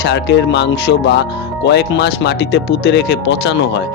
শার্কের মাংস বা কয়েক মাস মাটিতে পুঁতে রেখে পচানো হয়,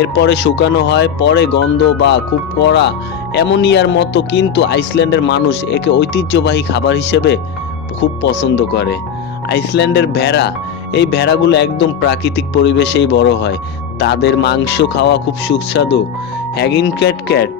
এরপরে শুকানো হয়, পরে গন্ধ বা খুব কড়া অ্যামোনিয়ার মতো, কিন্তু আইসল্যান্ডের মানুষ একে ঐতিহ্যবাহী খাবার হিসেবে খুব পছন্দ করে। আইসল্যান্ডের ভেড়া, এই ভেড়াগুলো একদম প্রাকৃতিক পরিবেশেই বড় হয়, তাদের মাংস খাওয়া খুব সুস্বাদু। হ্যাগিং ক্যাট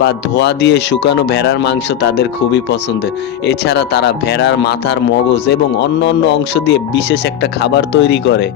বা ধোয়া দিয়ে শুকানো ভেড়ার মাংস তাদের খুবই পছন্দের। এছাড়া তারা ভেড়ার মাথার মগজ এবং অন্য অন্য অংশ দিয়ে বিশেষ একটা খাবার তৈরি করে।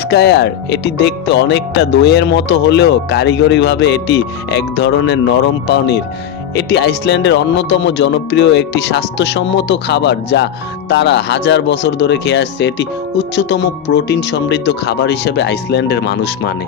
স্কায়ার, এটি দেখতে অনেকটা দইয়ের মতো হলেও কারিগরিভাবে এটি এক ধরনের নরম পানির। এটি আইসল্যান্ডের অন্যতম জনপ্রিয় একটি স্বাস্থ্যসম্মত খাবার যা তারা হাজার বছর ধরে খেয়ে আসছে। এটি উচ্চতম প্রোটিন সমৃদ্ধ খাবার হিসেবে আইসল্যান্ডের মানুষ মানে।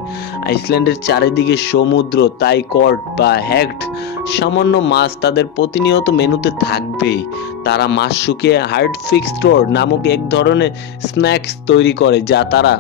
আইসল্যান্ডের চারিদিকে সমুদ্র, তাই কড বা হ্যাগড সামান্য মাছ তাদের প্রতিনিয়ত মেনুতে থাকবেই। তারা মাছ শুকিয়ে হার্ড ফিক্সড নামক এক ধরনের স্ন্যাক্স তৈরি করে যা তারা